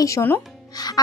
এই শোনো,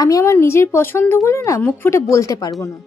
আমি আমার নিজের পছন্দগুলো না মুখ ফুটে বলতে পারবো না।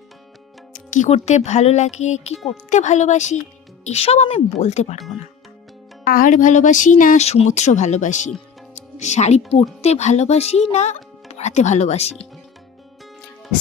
কি করতে ভালো লাগে, কি করতে ভালোবাসি, এসব আমি বলতে পারবো না। পাহাড় ভালোবাসি না সমুদ্র ভালোবাসি, শাড়ি পরতে ভালোবাসি না পরাতে ভালোবাসি,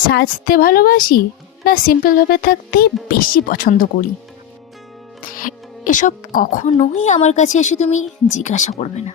সাজতে ভালোবাসি না সিম্পলভাবে থাকতে বেশি পছন্দ করি, এসব কখনোই আমার কাছে এসে তুমি জিজ্ঞাসা করবে না।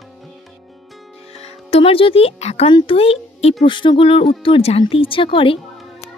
তোমার যদি একান্তই এই প্রশ্নগুলোর উত্তর জানতে ইচ্ছা করে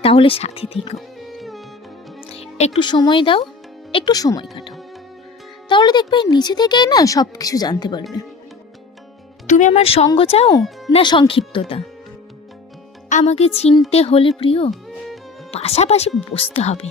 তাহলে সাথে থেকো, একটু সময় দাও, একটু সময় কাটাও, তাহলে দেখবে নিজে থেকেই না সব কিছু জানতে পারবে। তুমি আমার সঙ্গ চাও না সংক্ষিপ্ততা? আমাকে চিনতে হলে প্রিয় পাশাপাশি বসতে হবে।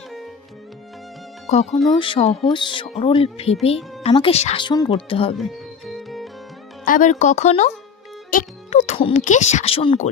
কখনো সহজ সরল ভেবে আমাকে শাসন করতে হবে, আবার কখনো একটু থমকে শাসন করে